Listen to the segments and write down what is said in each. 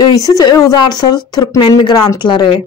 Öýsiz öwzarsyz türkmen migrantlary.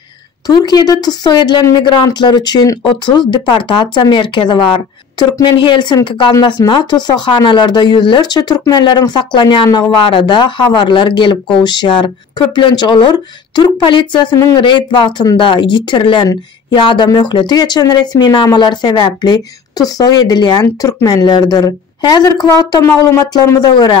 Türkiýede tutsak edilen migrantlar üçin 30 deportasiýa merkezi bar. Türkmen Helsinki galnasyna tutsakxanalarda yüzlerçe türkmenleriň saklanýanlygy barada habarlar gelip gowuşýar. Köplenç olar Türk polisiýasynyň reýd wagtynda ýitirilen ýa-da möhleti geçen resmi namalar sebäpli tutsak edilýän türkmenlerdir. Häzirki wagtda maglumatlarymyza görä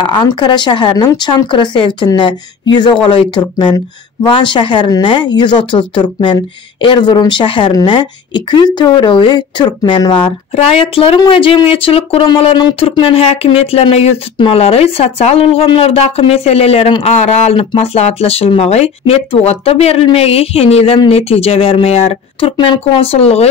Ankara şäheriniň Çankırı sewtinde 100 golay türkmen, Van şäherine 130 türkmen, Erzurum şäherine 200 töwereği türkmen bar. Raýatlaryň we jemgyýetçilik guramalarynyň türkmen häkimetlerine ýüz tutmalary sosial ulgamlardaky meseleleriň ara alınıp maslahatlaşylmagy metbuatda berilmegi henizem netije bermeýär. Türkmen konsullugy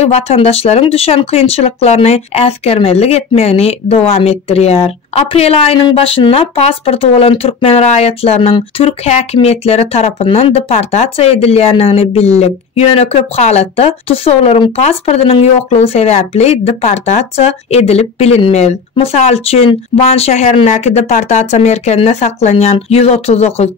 watandaşlaryň düşen kynçylyklaryny äsgermezlik etmegini dowam etdirýär. Aprel aýynyň başynda pasporty bolan türkmen raýatlarynyň türk häkimetleri tarapyndan deportasiýa edilýändigini bildik. Ýöne köp halatda tutsaglaryň pasportynyň ýoklugy sebäpli deportasiýa edilip bilinmez. Mysal üçin, Van şäherindäki deportasiýa merkezinde saklanýan 139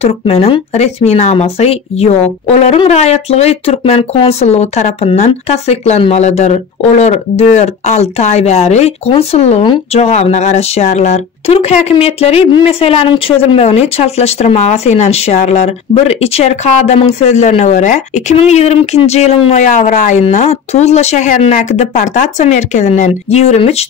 türkmeniň resmi namasy ýok. Olaryň raýatlygy türkmen konsullugy tarapyndan tasdiklanmalydyr. Olar 4-6 aý bäri konsullugyň jogabyna garaşýarlar. Türk häkimetleri bu meselanyň çözülmegini çaltlaşdyrmaga synanýarlar. Bir içerki adamyň sözlerine görä, 2022-nji ýylyň noýabr aýynda Tuzla şäherindäki deportasiýa merkezinden 23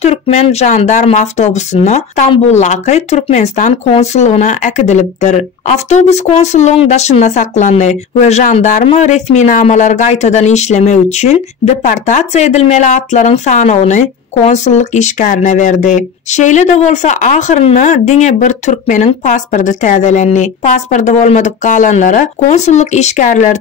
türkmen jandarma awtobusyna Stambullaky Türkmenistan konsullugyna äkidilipdir. Awtobus konsullugyň daşynda saklandy we jandarma resmi namalar gaýtadan işlemek üçin deportasiýa edilmeli atlaryň sanawyny konsulluk işgärine berdi. Şeýle de bolsa ahyrynda diňe bir türkmeniň pasporty täzelendi. Pasporty bolmadyk galanlara konsulluk işgärleri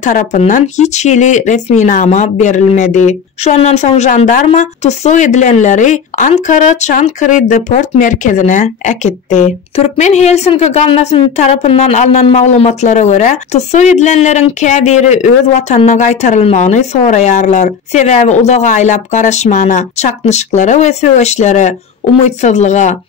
tarapyndan hiç ýyly resmi nama berilmedi. Şondan soň jandarma tutsak edilenleri Ankara Çankırı deport merkezine äkitdi. Türkmen Helsinki galnasynyň tarapyndan alynan maglumatlara görä, tutsak edilenleriň käbiri öz watanyna gaýtarylmagyny soraýarlar. Sebäbi uzak aýlap garaşmana, çaknyşyk we söýüşleri, umytsızlyga,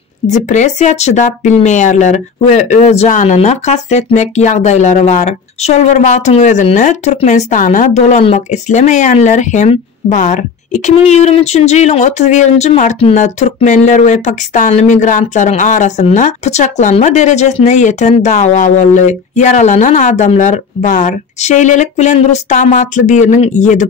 depressiýa çydap bilmeýärler we öz janyna kast etmek ýagdaýlary bar. Şol bir wagtyň özünde Türkmenistana dolanmak islemeýänler hem bar. 2023-nji ýylyň 31-nji martynda türkmenler we pakistanly migrantlaryň arasynda pyçaklanma derejesine ýeten dawa boldy. Yaralanan adamlar bar. Şeýlelik bilen Rustam atly biriniň 7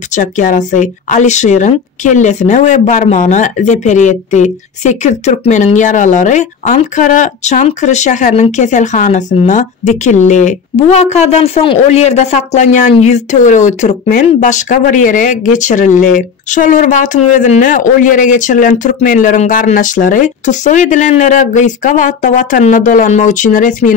pyçak yarasy Alişirin kellesine we barmağına zeperi etdi. 8 türkmeniň yaralary Ankara Çankırı şäheriniň keselhanasynda dikildi. Bu wakadan soň ol ýerde saklanýan 100 töwereği türkmen başga bir ýere geçirildi. Şol bir wagtyň özünde ol ýere geçirilen türkmenleriň garnaşlary tutsak edilenlere gyska wagtda watanyna dolanmak üçin resmi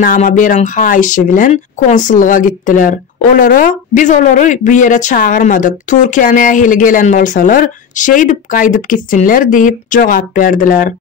nama beren haýyşy bilen konsulluga gitdiler. Biz olary bu ýere çağırmadyk. Türkiýanyň ähli gelen bolsalar şeýdip gaýdyp gitsinler diýip jogap berdiler.